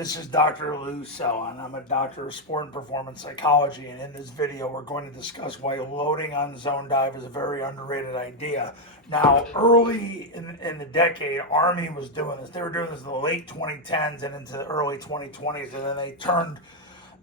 This is Dr. Lusso, and I'm a doctor of sport and performance psychology. And in this video, we're going to discuss why loading on zone dive is a very underrated idea. Now, early in the decade, Army was doing this. They were doing this in the late 2010s and into the early 2020s, and then they turned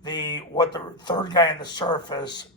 the third guy in the surface.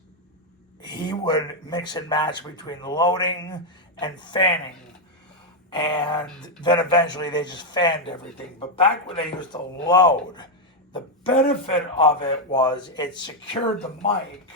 He would mix and match between loading and fanning. And then eventually they just fanned everything. But back when they used to load, the benefit of it was it secured the mic.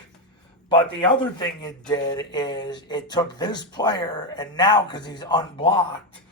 But the other thing it did is it took this player, and now because he's unblocked,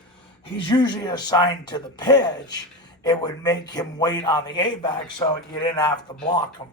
he's usually assigned to the pitch. It would make him wait on the A-back so you didn't have to block him.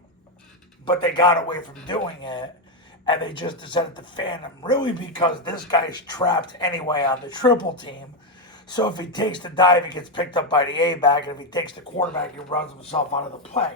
But they got away from doing it. And they just decided to fan him, really because this guy's trapped anyway on the triple team. So if he takes the dive, he gets picked up by the A-back, and if he takes the quarterback, he runs himself out of the play.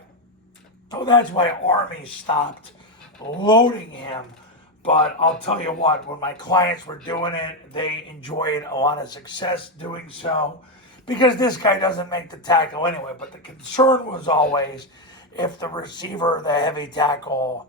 So that's why Army stopped loading him. But I'll tell you what, when my clients were doing it, they enjoyed a lot of success doing so, because this guy doesn't make the tackle anyway. But the concern was always if the receiver, the heavy tackle,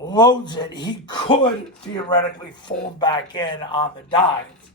loads it, he could theoretically fold back in on the dive,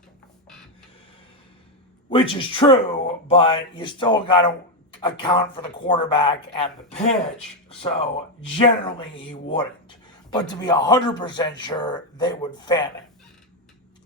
which is true, but you still got to account for the quarterback and the pitch, so generally he wouldn't. But to be 100% sure, they would fan it.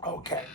Okay.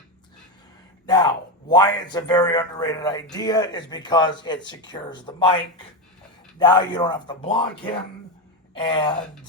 Now, why it's a very underrated idea is because it secures the mic. Now you don't have to block him, and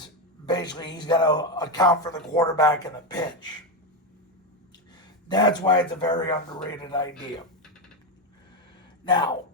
basically, he's got to account for the quarterback and the pitch. That's why it's a very underrated idea. Now,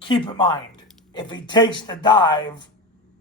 keep in mind, if he takes the dive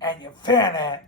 and you fan it,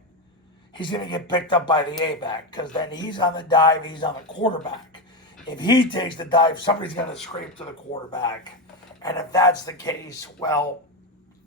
he's going to get picked up by the A-back, because then he's on the dive, he's on the quarterback. If he takes the dive, somebody's going to scrape to the quarterback. And if that's the case, well,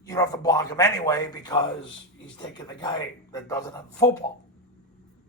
you don't have to block him anyway because he's taking the guy that doesn't have football.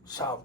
So,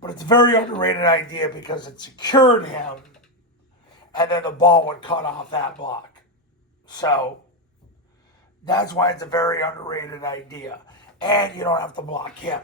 but it's a very underrated idea because it secured him, and then the ball would cut off that block. So, that's why it's a very underrated idea. And you don't have to block him.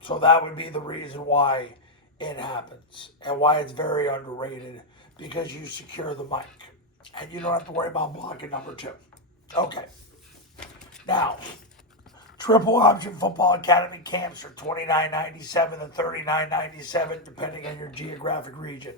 So that would be the reason why it happens and why it's very underrated, because you secure the mic and you don't have to worry about blocking number two. Okay. Now, Triple Option Football Academy camps are $29.97 and $39.97, depending on your geographic region.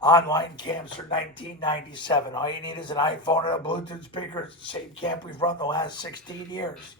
Online camps are $19.97. All you need is an iPhone and a Bluetooth speaker. It's the same camp we've run the last 16 years.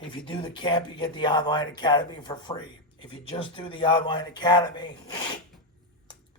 If you do the camp, you get the online academy for free. If you just do the online academy,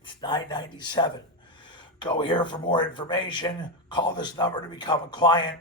it's $9.97. Go here for more information. Call this number to become a client.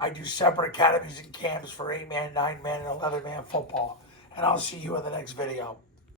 I do separate academies and camps for 8-man, 9-man, and 11-man football. And I'll see you in the next video.